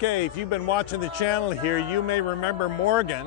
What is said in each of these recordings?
Okay, if you've been watching the channel here, you may remember Morgan.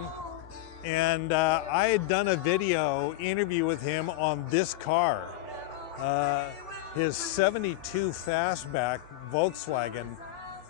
And I had done a video interview with him on this car. His 72 Fastback Volkswagen.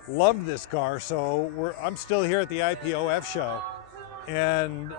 Loved this car, so I'm still here at the IPOF show. And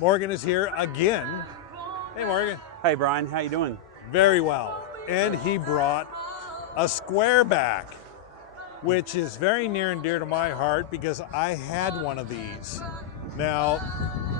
Morgan is here again. Hey, Morgan. Hey, Brian, how you doing? Very well. And he brought a Squareback, which is very near and dear to my heart because I had one of these. Now,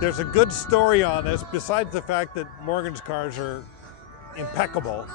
there's a good story on this, besides the fact that Morgan's cars are impeccable.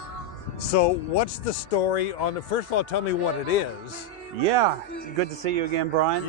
So what's the story on the, first of all, tell me what it is. Yeah, good to see you again, Brian.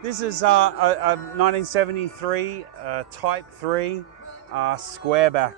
This is a 1973 Type 3 Squareback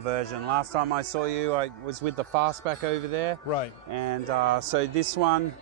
version. Last time I saw you, I was with the Fastback over there. Right. And so this one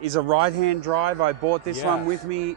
is a right-hand drive. I bought this one with me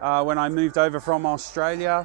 when I moved over from Australia.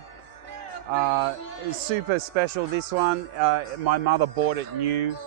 It's super special, this one. My mother bought it new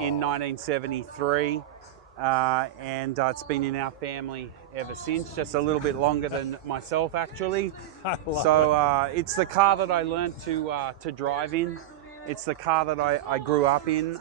in 1973. And it's been in our family ever since, just a little bit longer than myself, actually. So it's the car that I learned to drive in. It's the car that I grew up in.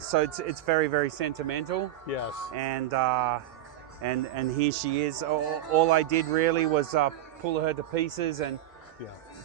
So it's very, very sentimental. Yes. And here she is. All I did really was pull her to pieces and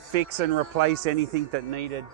fix and replace anything that needed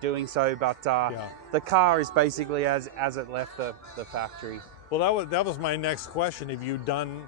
doing so. But the car is basically as it left the factory. Well, that was my next question. Have you done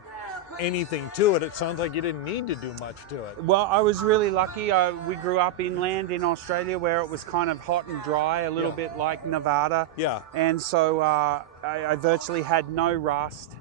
anything to it? It sounds like you didn't need to do much to it. Well, I was really lucky. We grew up inland in Australia where it was kind of hot and dry, a little bit like Nevada. Yeah. And so I virtually had no rust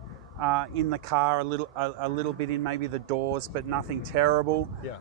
in the car, a little bit in maybe the doors, but nothing terrible. Yeah.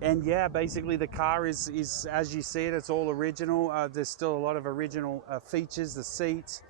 And yeah, basically the car is as you see it, it's all original. There's still a lot of original features, the seats.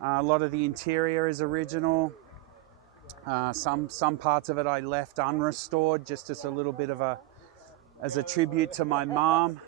A lot of the interior is original. Some parts of it I left unrestored, just as a little bit of as a tribute to my mom.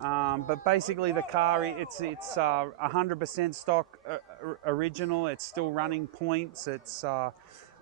But basically the car, it's 100% stock original. It's still running points. I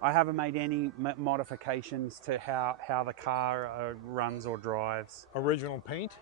haven't made any modifications to how the car runs or drives. Original paint?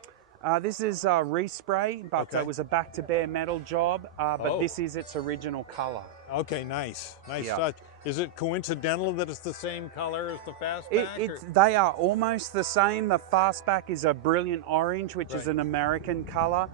This is respray, but it was a back to bare metal job, but this is its original color. Okay, nice touch. Is it coincidental that it's the same color as the Fastback? They are almost the same. The Fastback is a brilliant orange, which is an American color.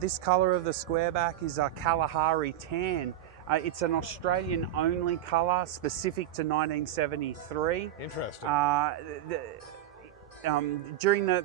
This color of the Squareback is a Kalahari tan. It's an Australian only color, specific to 1973. Interesting. During the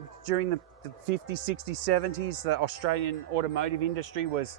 50s, 60s, 70s, the Australian automotive industry was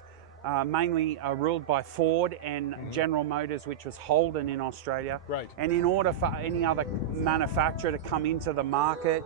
mainly ruled by Ford and General Motors, which was Holden in Australia. Right. And in order for any other manufacturer to come into the market,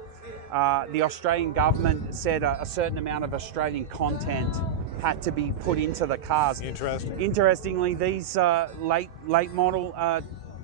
the Australian government said a certain amount of Australian content had to be put into the cars. Interesting. Interestingly, these late model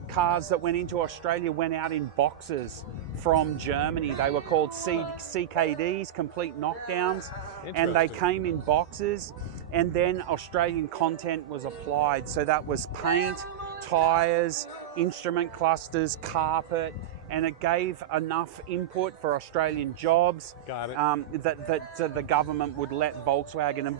cars that went into Australia went out in boxes from Germany. They were called CKDs, complete knockdowns, and they came in boxes, and then Australian content was applied. So that was paint, tyres, instrument clusters, carpet, and it gave enough input for Australian jobs. Got it. That the government would let Volkswagen, and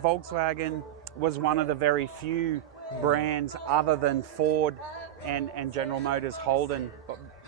Volkswagen was one of the very few brands other than Ford and General Motors, Holden,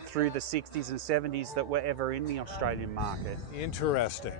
through the 60s and 70s that were ever in the Australian market. Interesting.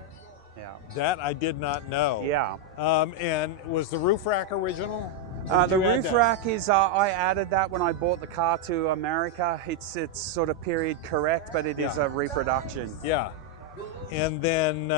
Yeah. That I did not know. Yeah. And was the roof rack original? The roof rack is, I added that when I bought the car to America. It's sort of period correct, but it is a reproduction. Yeah. And then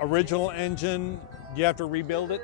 original engine, do you have to rebuild it?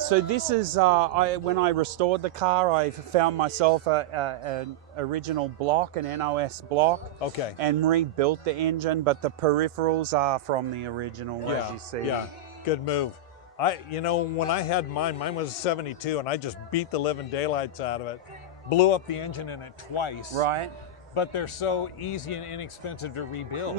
So this is, when I restored the car, I found myself an original block, an NOS block. Okay. And rebuilt the engine, but the peripherals are from the original, as you see. Yeah, good move. When I had mine was 72, and I just beat the living daylights out of it. Blew up the engine in it twice. Right. But they're so easy and inexpensive to rebuild.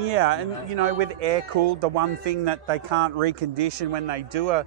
Yeah, and with air cooled, the one thing that they can't recondition when they do a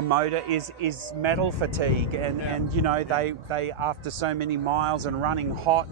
motor is metal fatigue, and they after so many miles and running hot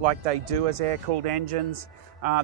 like they do as air-cooled engines,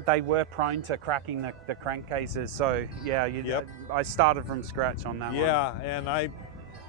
they were prone to cracking the crankcases. So yeah, I started from scratch on that one. Yeah, and I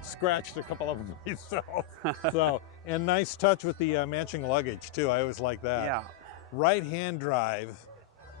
scratched a couple of them myself. And nice touch with the matching luggage too. I always like that. Yeah. Right-hand drive,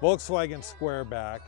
Volkswagen Squareback.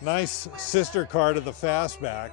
Nice sister car to the Fastback.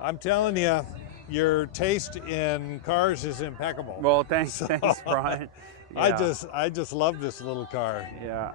I'm telling you, your taste in cars is impeccable. Well, thanks, Brian. Yeah. I just love this little car. Yeah.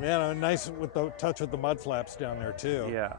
Man, nice with the touch with the mud flaps down there too. Yeah.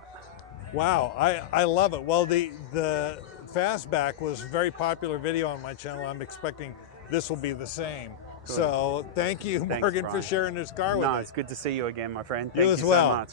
Wow, I love it. Well, the Fastback was a very popular video on my channel. I'm expecting this will be the same. Good. So thank you, Morgan, for sharing this car with us. No, it's good to see you again, my friend. Thank you so much.